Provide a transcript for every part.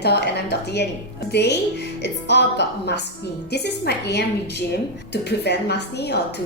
Mentor, and I'm Dr. Yenny. Today, it's all about maskne. This is my AM regime to prevent maskne or to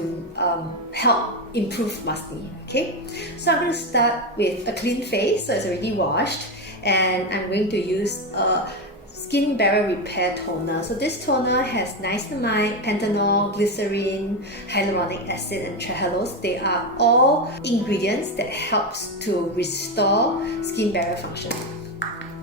help improve maskne. Okay, so I'm going to start with a clean face, so it's already washed, and I'm going to use a Skin Barrier Repair Toner. So this toner has niacinamide, panthenol, glycerin, hyaluronic acid, and trehalose. They are all ingredients that helps to restore skin barrier function.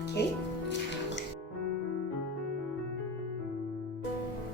Okay.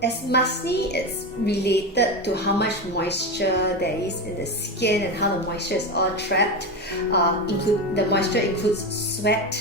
As maskne, it's related to how much moisture there is in the skin and how the moisture is all trapped. The moisture includes sweat,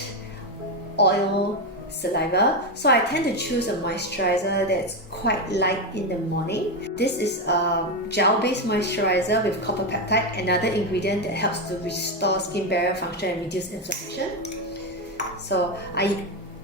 oil, saliva. So I tend to choose a moisturizer that's quite light in the morning. This is a gel-based moisturizer with copper peptide, another ingredient that helps to restore skin barrier function and reduce inflammation. So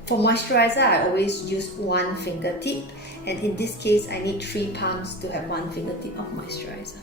for moisturizer, I always use one fingertip, and in this case, I need 3 palms to have one fingertip of moisturizer.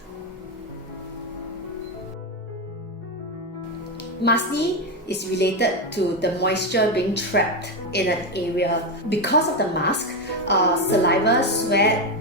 Maskne is related to the moisture being trapped in an area. Because of the mask, saliva, sweat,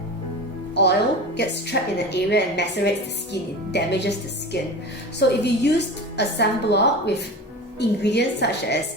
oil gets trapped in an area and macerates the skin, it damages the skin. So if you use a sunblock with ingredients such as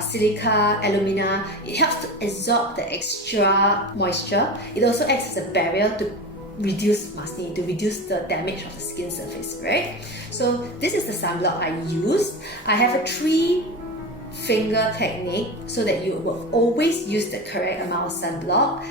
silica, alumina, it helps to absorb the extra moisture. It also acts as a barrier to reduce maskne, to reduce the damage of the skin surface, right? So this is the sunblock I used. I have a 3-finger technique so that you will always use the correct amount of sunblock.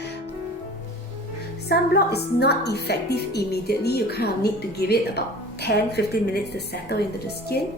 Sunblock is not effective immediately. You kind of need to give it about 10-15 minutes to settle into the skin.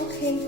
Okay,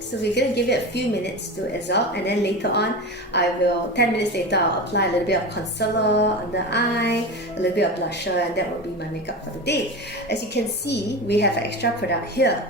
so we're going to give it a few minutes to absorb, and then later on, 10 minutes later, I'll apply a little bit of concealer under eye, a little bit of blusher, and that will be my makeup for the day. As you can see, we have an extra product here.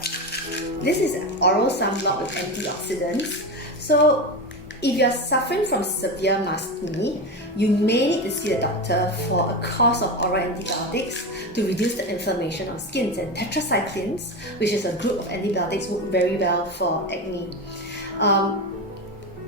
This is an oral sunblock with antioxidants. So if you're suffering from severe maskne, you may need to see a doctor for a course of oral antibiotics to reduce the inflammation of skin. And tetracyclines, which is a group of antibiotics, work very well for acne.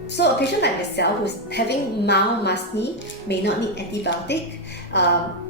So a patient like myself who's having mild maskne may not need antibiotic.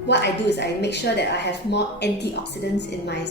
What I do is I make sure that I have more antioxidants in my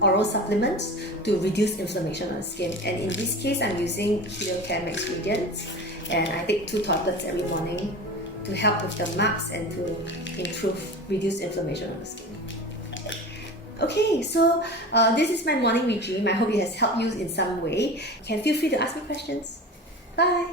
oral supplements to reduce inflammation on the skin. And in this case, I'm using Heliocare Max Radiance, and I take 2 tablets every morning to help with the marks and to reduce inflammation on the skin. Okay, so this is my morning regime. I hope it has helped you in some way. You can feel free to ask me questions. Bye!